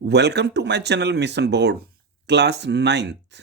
Welcome to my channel mission board class 9th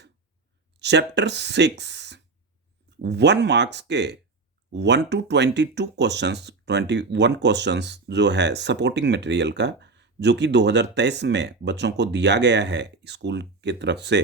chapter 6 1 marks के 1 to 22 questions 21 questions जो है supporting material का जो कि 2023 में बच्चों को दिया गया है स्कूल के तरफ से।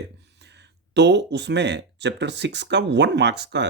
तो उसमें चैप्टर 6 का 1 मार्क्स का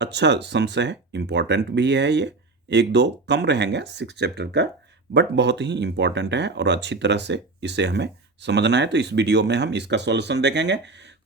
अच्छा सम्स है, इंपॉर्टेंट भी है। ये एक दो कम रहेंगे 6 चैप्टर का, बट बहुत ही इंपॉर्टेंट है और अच्छी तरह से इसे हमें समझना है। तो इस वीडियो में हम इसका सॉल्यूशन देखेंगे।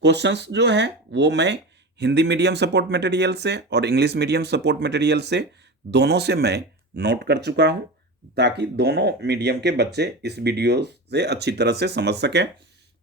क्वेश्चंस जो है वो मैं हिंदी मीडियम सपोर्ट मटेरियल से और इंग्लिश मीडियम सपोर्ट मटेरियल से दोनों से मैं नोट कर चुका हूं, ताकि दोनों मीडियम के बच्चे इस वीडियो से अच्छी तरह से समझ सकें।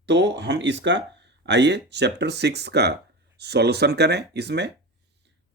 तो हम इसका आइए चैप्टर 6 का सॉल्यूशन करें। इसमें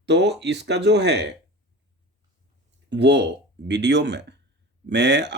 तो इसका जो है वो वीडियो में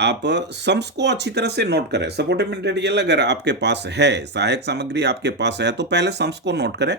आप सम्स को अच्छी तरह से नोट करें। सपोर्टिव मटेरियल अगर आपके पास है, सहायक सामग्री आपके पास है, तो पहले सम्स को नोट करें।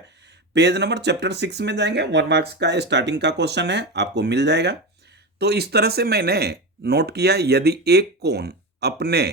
पेज नंबर चैप्टर 6 में जाएंगे, 1 मार्क्स का स्टार्टिंग का क्वेश्चन है, आपको मिल जाएगा। तो इस तरह से मैंने नोट किया, यदि एक कोण अपने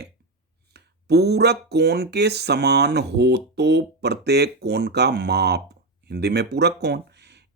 पूरक कोण के समान हो तो प्रत्येक कोण का माप, हिंदी में पूरक कोण,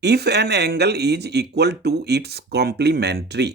if an angle is equal to its complementary.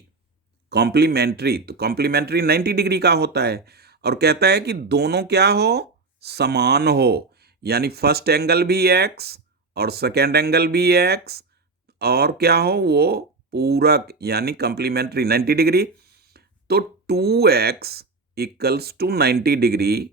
Complementary तो कॉम्प्लीमेंट्री 90 डिग्री का होता है, और कहता है कि दोनों क्या हो, समान हो, यानी फर्स्ट एंगल भी एक्स और सेकेंड एंगल भी एक्स, और क्या हो वो पूरक यानी कॉम्प्लीमेंट्री 90 डिग्री। तो 2x equals to 90 degree,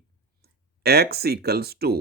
x equals to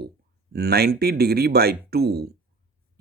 90 degree by 2,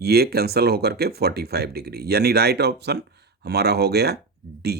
ये कैंसल होकर के 45 डिग्री, यानी राइट ऑप्शन हमारा हो गया डी।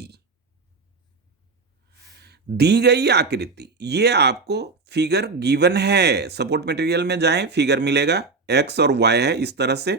दी गई आकृति, ये आपको फिगर गिवन है, सपोर्ट मटेरियल में जाएं फिगर मिलेगा, x और y है इस तरह से।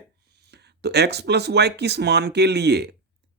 तो x प्लस वाई किस मान के लिए,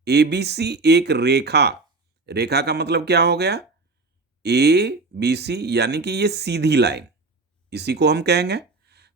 ABC एक रेखा, रेखा का मतलब क्या हो गया, ABC यानी कि ये सीधी लाइन, इसी को हम कहेंगे।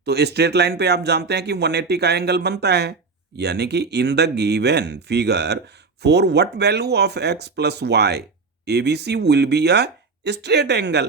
तो स्ट्रेट लाइन पे आप जानते हैं कि 180 का एंगल बनता है, यानी कि in the given figure for what value of x plus y ABC will be a straight angle.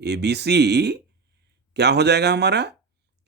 ABC क्या हो जाएगा हमारा,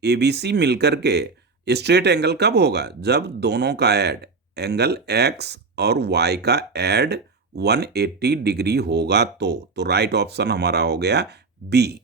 ABC मिलकर के स्ट्रेट एंगल कब होगा, जब दोनों का ऐड एंगल x और y का ऐड 180 डिग्री होगा। तो राइट ऑप्शन हमारा हो गया बी।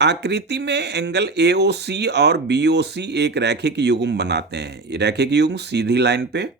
आकृति में एंगल AOC और BOC एक रैखिक युग्म बनाते हैं। रैखिक युग्म सीधी लाइन पे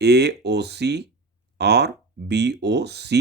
AOC और BOC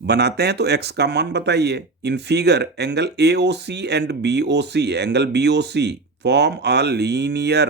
बनाते हैं। तो x का मान बताइए। In figure angle AOC and BOC, angle BOC form a linear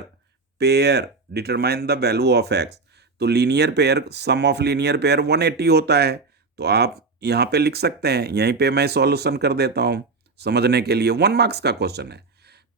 pair, determine the value of x। तो linear pair, sum of linear pair 180 होता है। तो आप यहां पे लिख सकते हैं, यहीं पे मैं सॉल्यूशन कर देता हूं समझने के लिए। 1 मार्क्स का क्वेश्चन है।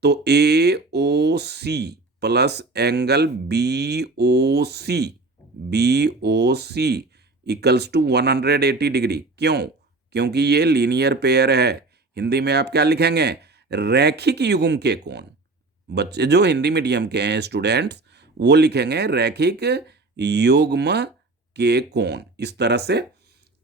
तो AOC plus angle BOC, BOC equals to 180 degree. क्यों, क्योंकि ये लीनियर पेयर है। हिंदी में आप क्या लिखेंगे, रैखिक युग्म के कोण। बच्चे जो हिंदी मीडियम के हैं स्टूडेंट्स, वो लिखेंगे रैखिक युग्म के कोण, इस तरह से।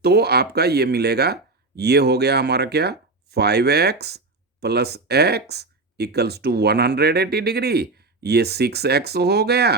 तो आपका ये मिलेगा, ये हो गया हमारा क्या, 5x plus x equals to 180 degree, ये 6x हो गया,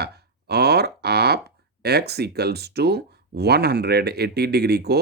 और आप x इक्वल्स टू 180 डिग्री को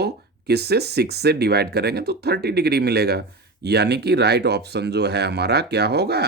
किससे, 6 से डिवाइड करेंगे तो 30 डिग्री मिलेगा। यानी कि राइट ऑप्शन जो है हमारा क्या होगा,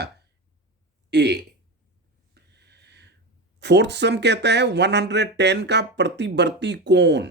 ए। फोर्थ सम कहता है 110 का प्रतिवर्ती कोण,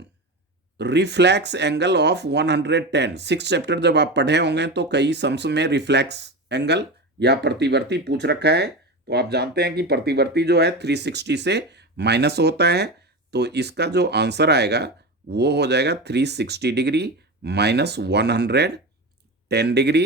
रिफ्लेक्स एंगल ऑफ 110। 6 चैप्टर जब आप पढ़े होंगे तो कई सम्स में रिफ्लेक्स एंगल या प्रतिवर्ती पूछ रखा है। तो आप जानते हैं कि प्रतिवर्ती जो है 360 से माइनस होता है। तो इसका जो आंसर आएगा वो हो जाएगा 360 degree minus 110 degree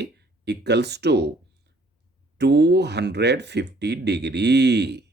equals to 250 degree.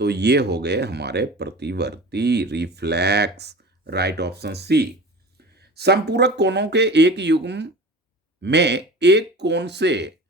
तो ये हो गए हमारे प्रतिवर्ती, रिफ्लेक्स, राइट ऑप्शन सी। संपूरक कोणों के एक युग्म में एक कोण से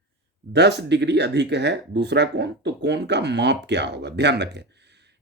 10 डिग्री अधिक है दूसरा कोण, तो कोण का माप क्या होगा। ध्यान रखें,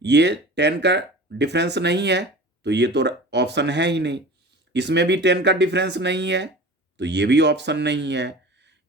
ये 10 का डिफरेंस नहीं है, तो ये तो ऑप्शन है ही नहीं। इसमें भी 10 का डिफरेंस नहीं है, तो ये भी ऑप्शन नहीं है।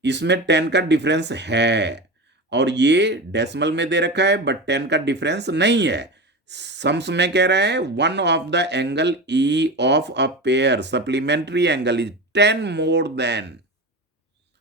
इसमें 10 का डिफरेंस है और ये डेसिमल में दे रखा है बट 10 का डिफरेंस नहीं है। सम्स में कह रहा है one of the angle E of a pair supplementary angle is 10 more than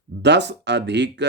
10 अधिक।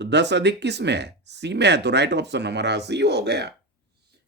तो 10 अधिक किस में है? सी में है, तो राइट ऑप्शन हमारा सी हो गया,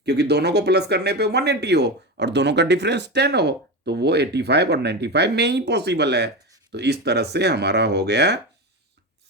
क्योंकि दोनों को प्लस करने पे 180 हो और दोनों का डिफरेंस 10 हो, तो वो 85 और 95 में ही पॉसिबल है। तो इस तरह से हमारा हो गया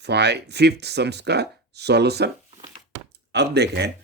फिफ्थ सम्स का सॉल्यूशन। अब देखें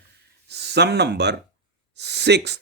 सम नंबर 6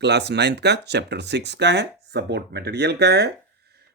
क्लास 9 का चैप्टर 6 का है, सपोर्ट मटेरियल का है।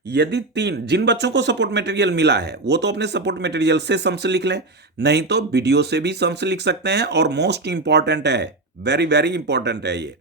यदि जिन बच्चों को सपोर्ट मटेरियल मिला है वो तो अपने सपोर्ट मटेरियल से सम्स लिख लें, नहीं तो वीडियो से भी सम्स लिख सकते हैं। और मोस्ट इंपॉर्टेंट है, वेरी वेरी इंपॉर्टेंट है ये,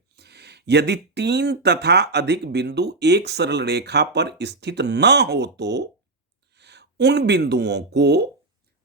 यदि 3 तथा अधिक बिंदु एक सरल रेखा पर स्थित न हो तो उन बिंदुओं को,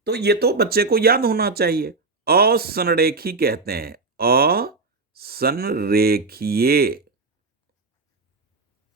तो ये तो बच्चे को याद होना चाहिए, असंरेखी कहते हैं, असंरेखीय,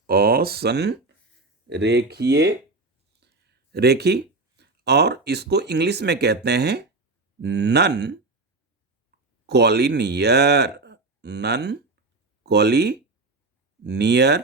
असंरेखीय रेखी, और इसको इंग्लिश में कहते हैं नन कॉलिनियर, नन कॉलिनियर,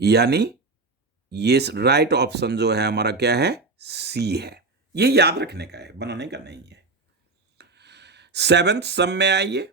यानी ये राइट ऑप्शन जो है हमारा क्या है? सी है। ये याद रखने का है, बनाने का नहीं है। 7th सम में आइए।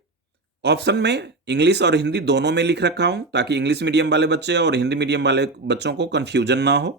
ऑप्शन में इंग्लिश और हिंदी दोनों में लिख रखा हूं ताकि इंग्लिश मीडियम वाले बच्चे और हिंदी मीडियम वाले बच्चों को कंफ्यूजन ना हो।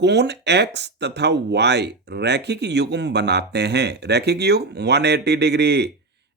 कोण x तथा y रैखिक युग्म बनाते हैं। रैखिक युग्म 180 degree,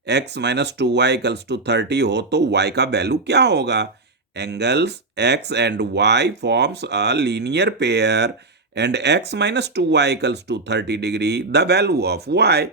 x minus 2y equals to 30 हो तो y का वैल्यू क्या होगा? Angles x and y forms a linear pair and x minus 2y equals to 30 degree, the value of y।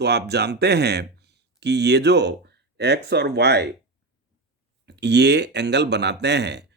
तो आप जानते हैं कि ये जो x और y ये एंगल बनाते हैं,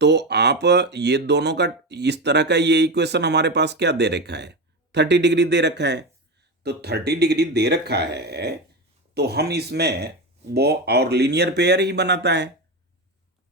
तो आप ये दोनों का इस तरह का ये इक्वेशन हमारे पास क्या दे रखा है? 30 डिग्री दे रखा है। तो 30 डिग्री दे रखा है तो हम इसमें वो और लीनियर पेयर ही बनाता है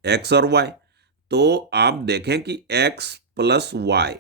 x और y। तो आप देखें कि x प्लस y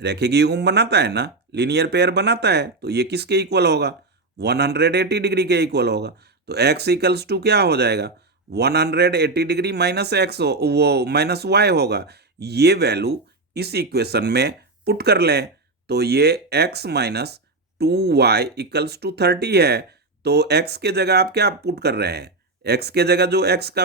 रैखिक युग्म बनाता है ना, लीनियर पेयर बनाता है, तो ये किसके इक्वल होगा? 180 डिग्री के इक्वल होगा। तो x इक्वल्स टू क्या हो जाएगा? 180 डिग्री माइनस एक्स, वो माइनस y होगा। ये वैल्यू इस इक्वेशन में पुट कर लें तो ये x minus 2y equals to 30 है। तो x के जगह आप क्या पुट कर रहे हैं? x के जगह जो x का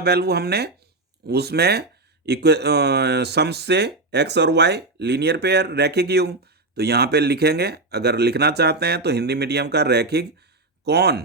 वैल्यू हमने उसमें सम्स से x और y लीनियर पेयर रैखिक युग्म, तो यहां पे लिखेंगे। अगर लिखना चाहते हैं तो हिंदी मीडियम का रैखिक कौन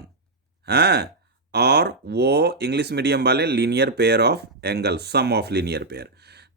है, और वो इंग्लिश मीडियम वाले linear pair of angle, sum of linear pair.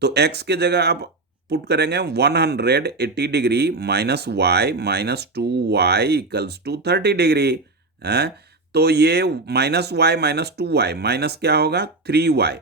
तो x के जगह आप पुट करेंगे 180 degree minus y minus 2y equals to 30 degree है। तो ये minus y minus 2y minus क्या होगा? 3y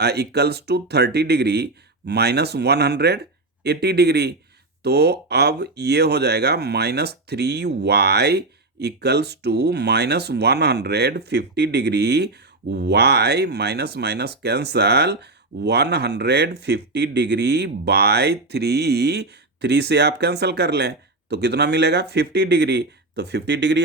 equals to 30 degree minus 180 degree. तो अब ये हो जाएगा minus 3y equals to minus 150 degree, y minus minus cancel, 150 degree by 3 से आप कैंसल कर लें तो कितना मिलेगा? 50 डिग्री। तो 50 डिग्री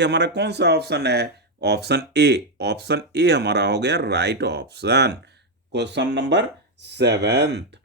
हमारा कौन सा ऑप्शन है? Option A. ऑप्शन ए हमारा हो गया right option. Question number 7th।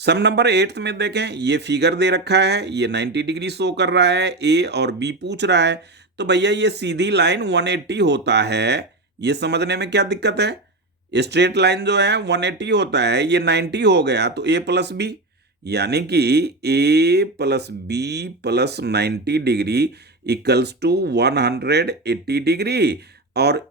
सम नंबर 8th में देखें, ये फिगर दे रखा है, ये 90 डिग्री शो कर रहा है, ए और बी पूछ रहा है। तो भैया ये सीधी लाइन 180 होता है, ये समझने में क्या दिक्कत है? स्ट्रेट लाइन जो है 180 होता है, ये 90 हो गया तो ए प्लस बी, यानी कि A plus B plus 90 degree equals to 180 degree, और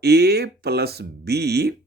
A plus B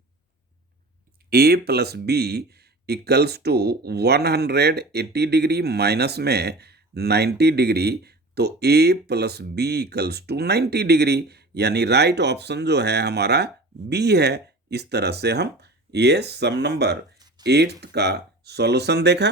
equals to 180 degree minus में 90 डिग्री, तो a plus B equals to 90 degree, यानी राइट ऑप्शन जो है हमारा बी है। इस तरह से हम ये सम नंबर 8th का सॉल्यूशन देखा।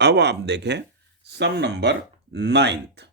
अब आप देखें सम नंबर 9th।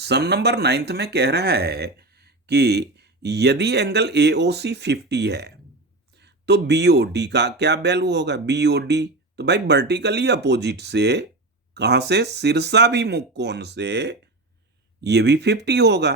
सम नंबर 9th में कह रहा है कि यदि एंगल AOC 50 है तो BOD का क्या वैल्यू होगा? BOD तो भाई वर्टिकली अपोजिट से, कहां से, शीर्षाभिमुख कोण से ये भी 50 होगा।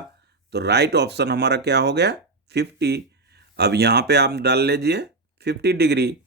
तो राइट ऑप्शन हमारा क्या हो गया, 50। अब यहां पे आप डाल लीजिए 50 डिग्री,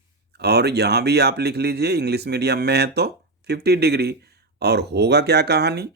और यहां भी आप लिख लीजिए, इंग्लिश मीडियम में है तो 50 डिग्री। और होगा क्या कहानी,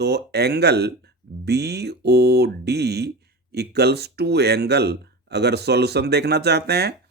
तो angle B O D equals to angle, अगर सॉल्यूशन देखना चाहते हैं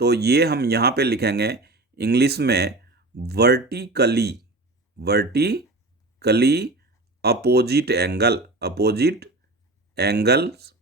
तो ये हम यहां पे लिखेंगे इंग्लिश में vertically, vertically opposite angle, opposite angles,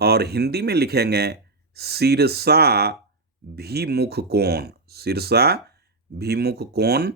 और हिंदी में लिखेंगे शीर्षाभिमुख कोण, शीर्षाभिमुख कोण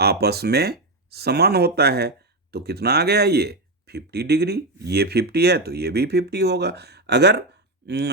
आपस में समान होता है। तो कितना आ गया ये 50 डिग्री, ये 50 है तो ये भी 50 होगा। अगर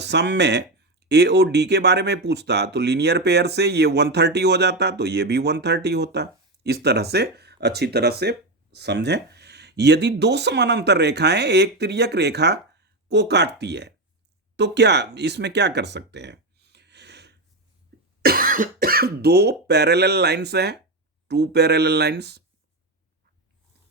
सम में ए और डी के बारे में पूछता तो लीनियर पेयर से ये 130 हो जाता, तो ये भी 130 होता। इस तरह से अच्छी तरह से समझें। यदि दो समानांतर रेखाएं एक तिर्यक रेखा को काटती है तो क्या इसमें क्या कर सकते हैं। दो पैरेलल लाइंस है, टू पैरेलल लाइंस,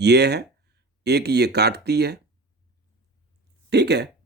ये है, एक ये काटती है, ठीक है,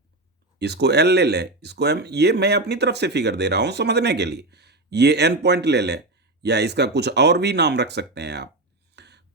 इसको एल ले लें, इसको एम, ये मैं अपनी तरफ से फिगर दे रहा हूं समझने के लिए। ये एन पॉइंट ले लें, या इसका कुछ और भी नाम रख सकते हैं आप।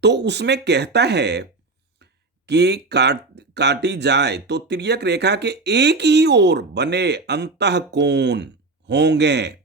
तो उसमें कहता है कि काटी जाए तो तिर्यक रेखा के एक ही ओर बने अंतः कोण होंगे।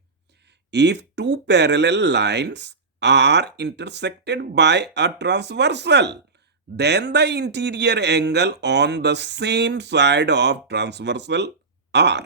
If two parallel lines are intersected by a transversal, then the interior angle on the same side of transversal are,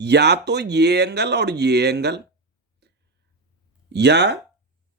या तो ये एंगल और ये एंगल, या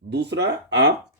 दूसरा आप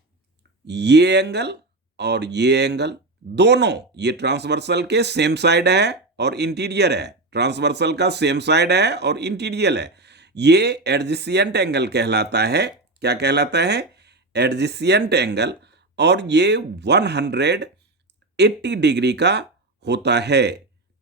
ये एंगल और ये एंगल, दोनों ये ट्रांसवर्सल के सेम साइड है और इंटीरियर है, ट्रांसवर्सल का सेम साइड है और इंटीरियर है। ये एडजेसेंट एंगल कहलाता है। क्या कहलाता है, एडजेसेंट एंगल, और ये 180 डिग्री का होता है।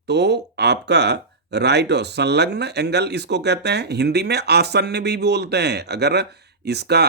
तो आपका राइट और संलग्न एंगल इसको कहते हैं, हिंदी में आसन्न भी बोलते हैं। अगर इसका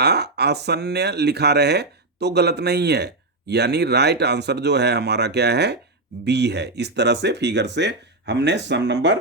आसन्न लिखा रहे तो गलत नहीं है, यानी राइट आंसर जो है हमारा क्या है, बी है। इस तरह से फिगर से हमने सम नंबर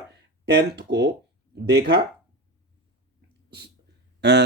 10 को देखा।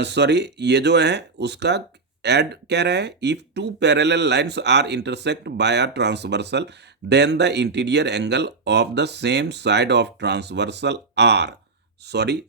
सॉरी, ये जो है उसका एड कह रहे हैं, if two parallel lines are intersect by a transversal then the interior angle of the same side of transversal are, sorry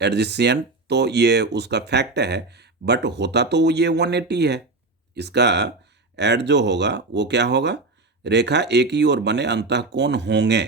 adjacent, तो ये उसका फैक्ट है, बट होता तो ये 180 है। इसका एड जो होगा वो क्या होगा, रेखा एक ही ओर बने अंतः कोण होंगे,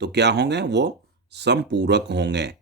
तो क्या होंगे, वो समपूरक होंगे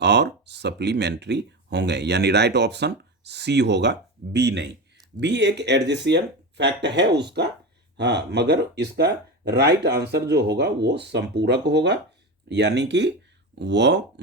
और सप्लीमेंट्री होंगे, यानी राइट ऑप्शन सी होगा, बी नहीं। बी एक एडजेसेंट फैक्ट है उसका, हाँ, मगर इसका राइट आंसर जो होगा वो संपूरक होगा, यानी कि वो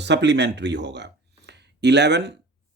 सप्लीमेंट्री होगा। 11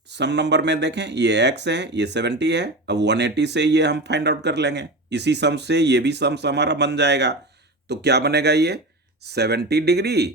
सम नंबर में देखें, ये x है, ये 70 है। अब 180 से ये हम फाइंड आउट कर लेंगे, इसी सम से ये भी सम हमारा बन जाएगा। तो क्या बनेगा, ये 70 degree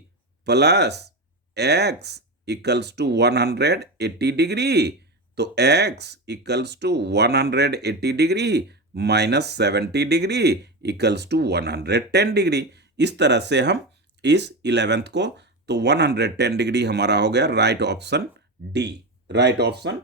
plus x equals to 180 degree, तो x equals to 180 degree minus 70 degree equals to 110 degree. इस तरह से हम इस 11th को, तो 110 डिग्री हमारा हो गया right option D. Right option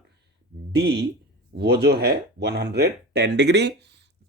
D वो जो है 110 डिग्री।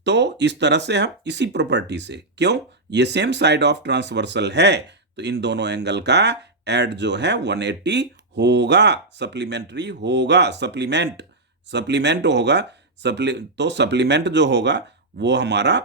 तो इस तरह से हम इसी प्रॉपर्टी से, क्यों, ये सेम साइड ऑफ ट्रांसवर्सल है, तो इन दोनों एंगल का एड जो है 180 होगा, सप्लीमेंट्री होगा, सप्लीमेंट होगा, तो सप्लीमेंट जो होगा वो हमारा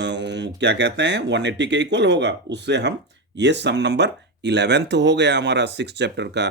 क्या कहते हैं 180 के इक्वल होगा। उससे हम ये सम नंबर 11th हो गया हमारा 6 चैप्टर का।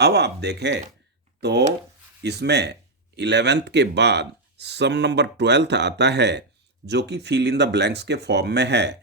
अब आप देखें तो इसमें 11th के बाद सम नंबर 12th आता है, जो कि फिल इन द ब्लैंक्स के फॉर्म में है।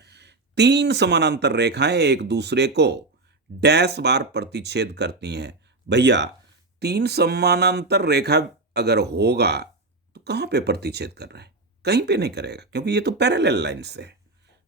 3 समानांतर रेखाएं एक दूसरे को डैश बार प्रतिच्छेद करती हैं। भैया 3 समानांतर रेखा अगर होगा तो कहां पे प्रतिच्छेद कर रहा है, कहीं पे नहीं करेगा, क्योंकि ये तो पैरेलल लाइंस है।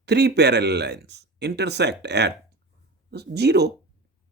3 पैरेलल लाइंस इंटरसेक्ट एट 0,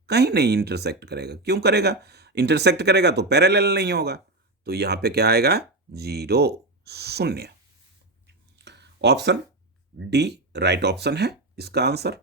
कहीं नहीं इंटरसेक्ट करेगा। क्यों करेगा, इंटरसेक्ट करेगा तो पैरेलल नहीं होगा, तो यहां पे क्या आएगा 0 0। ऑप्शन डी राइट ऑप्शन है इसका आंसर।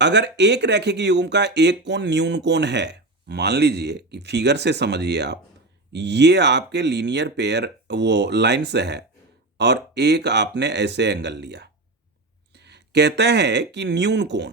अगर एक रैखिक युग्म का एक कोण न्यून कोण है, मान लीजिए कि फिगर से समझिए आप, ये आपके लीनियर पेयर वो लाइन से है और एक आपने ऐसे एंगल लिया, कहते हैं कि न्यून कोण,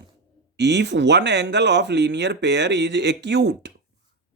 if one angle of linear pair is acute,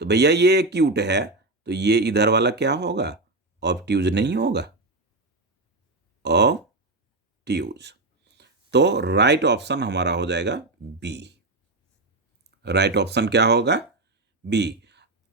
तो भैया ये एक्यूट है तो ये इधर वाला क्या होगा, ऑब्ट्यूज नहीं होगा, ऑब्ट्यूज। तो राइट ऑप्शन हमारा हो जाएगा बी। राइट ऑप्शन क्या होगा, बी।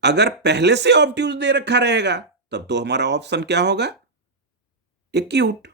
अगर पहले से ऑब्ट्यूज दे रखा रहेगा तब तो हमारा ऑप्शन क्या होगा, एक्यूट।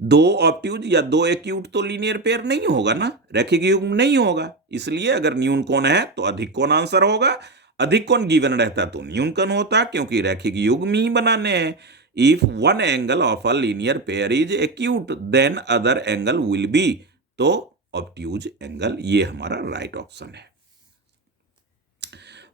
दो ऑब्ट्यूज या दो एक्यूट तो लीनियर पेयर नहीं होगा ना, रैखिक युग्म नहीं होगा, इसलिए अगर न्यून कोण है तो अधिक कोण आंसर होगा। अधिक कोण गिवन रहता तो न्यून कोण होता, क्योंकि रैखिक युग्म ही बनाने हैं। If one angle of a linear pair is acute then other angle will be, तो ऑब्ट्यूज एंगल, ये हमारा राइट ऑप्शन है।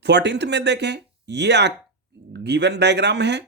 14th में देखें, ये गिवन डायग्राम है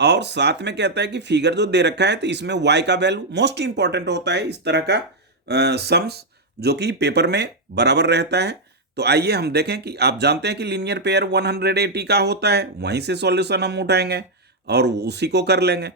और साथ में कहता है कि फिगर जो दे रखा है तो इसमें y का वैल्यू मोस्ट इंपॉर्टेंट होता है इस तरह का सम्स, जो कि पेपर में बराबर रहता है। तो आइए हम देखें कि आप जानते हैं कि लीनियर पेयर 180 का होता है, वहीं से सॉल्यूशन हम उठाएंगे और उसी को कर लेंगे।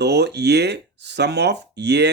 तो ये सम ऑफ ये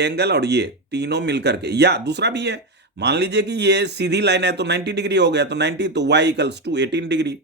एंगल और ये तीनों मिलकर के, या दूसरा भी है, मान लीजिए कि ये सीधी लाइन है तो 90 डिग्री हो गया, तो 90 तो y इक्वल्स टू 18 डिग्री,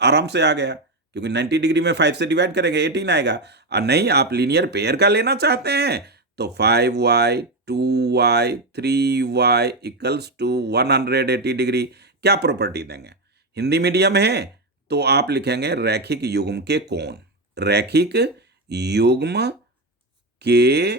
आराम से आ गया, क्योंकि 90 डिग्री में 5 से डिवाइड करेंगे 18 आएगा। और नहीं आप लीनियर पेयर का लेना चाहते हैं तो 5y 2y 3y equals to 180 degree. क्या प्रॉपर्टी देंगे, हिंदी मीडियम है तो आप लिखेंगे रैखिक युग्म के कोण, रैखिक युग्म के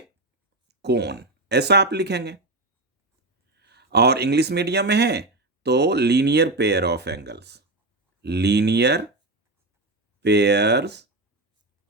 कोण, ऐसा आप लिखेंगे। और इंग्लिश मीडियम में है तो linear pair of angles, linear pairs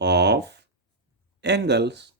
of angles,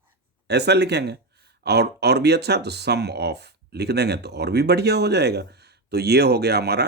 ऐसा लिखेंगे। और भी अच्छा तो सम ऑफ लिख देंगे तो और भी बढ़िया हो जाएगा। तो ये हो गया हमारा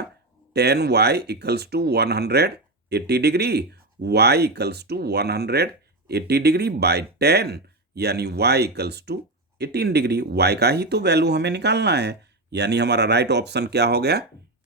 10y equals to 180 degree, y equals to 180 degree by 10, यानी y equals to 18 degree. y का ही तो वैल्यू हमें निकालना है, यानी हमारा राइट ऑप्शन क्या हो गया,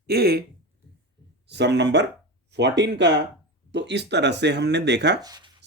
ए, सम नंबर 14 का। तो इस तरह से हमने देखा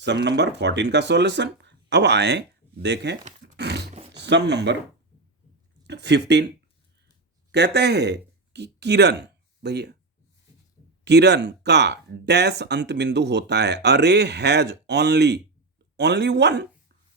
सम नंबर 14 का सॉल्यूशन। अब आए देखें सम नंबर 15। कहते हैं कि किरण, भैया किरण का डैश अंत बिंदु होता है, अरे हैज ओनली वन।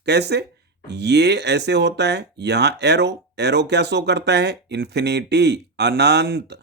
कैसे, ये ऐसे होता है, यहां एरो क्या शो करता है, इंफिनिटी, अनंत,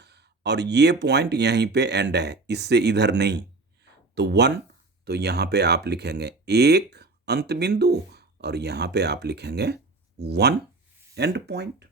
और ये पॉइंट यहीं पे एंड है, इससे इधर नहीं, तो 1। तो यहां पे आप लिखेंगे एक अंत बिंदु और यहां पे आप लिखेंगे 1 एंड पॉइंट,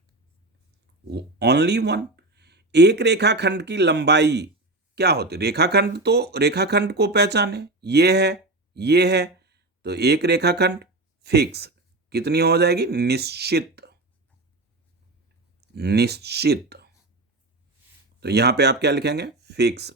ओनली 1। एक रेखाखंड की लंबाई क्या होती है, रेखाखंड तो रेखाखंड को पहचाने, ये है, तो एक रेखाखंड फिक्स कितनी हो जाएगी, निश्चित। तो यहां पे आप क्या लिखेंगे, फिक्स्ड,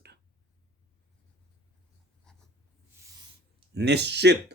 निश्चित।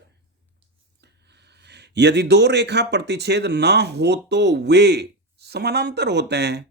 यदि दो रेखा प्रतिच्छेद ना हो तो वे समानांतर होते हैं।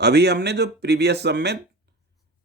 अभी हमने जो प्रीवियस सम में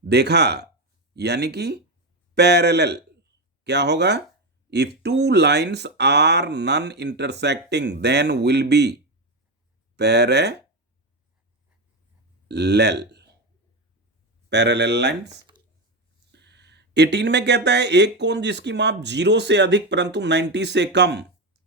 देखा, यानी कि पैरेलल क्या होगा, if two lines are non intersecting then will be parallel lines. 18 में कहता है एक कोण जिसकी माप 0 से अधिक परंतु 90 से कम,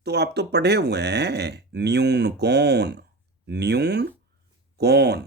तो आप तो पढ़े हुए हैं, न्यून कोण।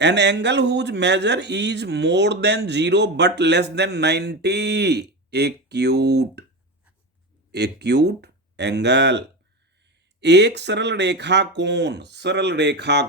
An angle whose measure is more than 0 but less than 90, acute angle. एक सरल रेखा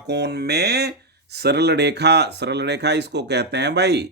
कोण में सरल रेखा इसको कहते हैं भाई।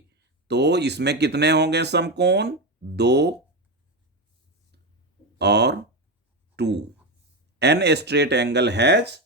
तो इसमें कितने होंगे समकोण, 2 और 2। An straight angle has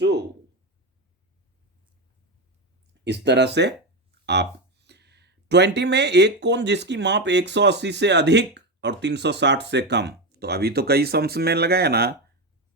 2। इस तरह से आप 20 में एक कोण जिसकी माप 180 से अधिक और 360 से कम, तो अभी तो कई सम्स में लगाया ना,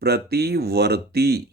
प्रतिवर्ती,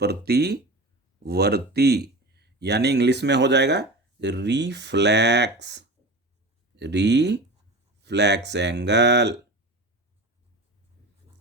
प्रतिवर्ती, यानी इंग्लिश में हो जाएगा रिफ्लेक्स, रिफ्लेक्स एंगल।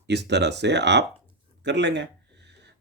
इस तरह से आप कर लेंगे।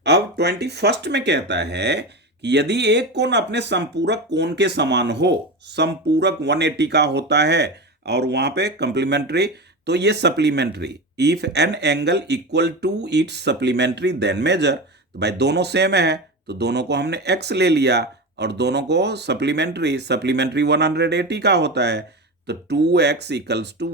अब 21 में कहता है कि यदि एक कोण अपने संपूरक कोण के समान हो, संपूरक 180 का होता है और वहां पे कंप्लीमेंट्री, तो ये supplementary. If an angle equal to its supplementary then measure, तो भाई दोनों सेम है तो दोनों को हमने x ले लिया और दोनों को सप्लीमेंट्री, सप्लीमेंट्री 180 का होता है, तो 2x इक्वल्स टू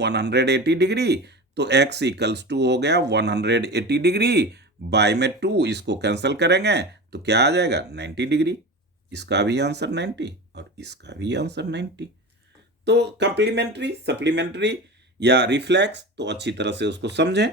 180 डिग्री, तो x इक्वल्स टू हो गया 180 डिग्री बाय में 2, इसको कैंसिल करेंगे तो क्या आ जाएगा 90 डिग्री। इसका भी आंसर 90 और इसका भी आंसर 90। तो कंप्लीमेंट्री, सप्लीमेंट्री या रिफ्लेक्स, तो अच्छी तरह से उसको समझें।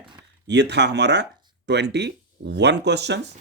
ये था हमारा 21 क्वेश्चंस।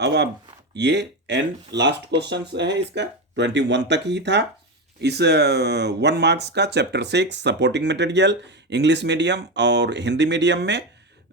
अब आप ये एंड लास्ट क्वेश्चन है इसका, 21 तक ही था इस 1 मार्क्स का chapter 6 supporting material. English medium और हिंदी मीडियम में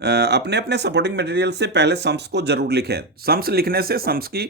अपने अपने सपोर्टिंग मटेरियल से पहले सम्स को जरूर लिखें। सम्स लिखने से सम्स की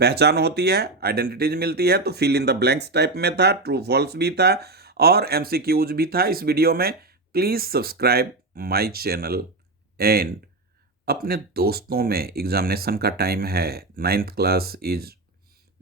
पहचान होती है, आइडेंटिटीज मिलती है। तो fill in the blanks type में था, ट्रू फॉल्स भी था और एमसीक्यूज भी था इस वीडियो में। Please subscribe my channel and अपने दोस्तों में, एग्जामिनेशन का टाइम है, 9th क्लास इज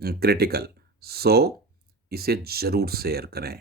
क्रिटिकल, सो इसे जरूर शेयर करें।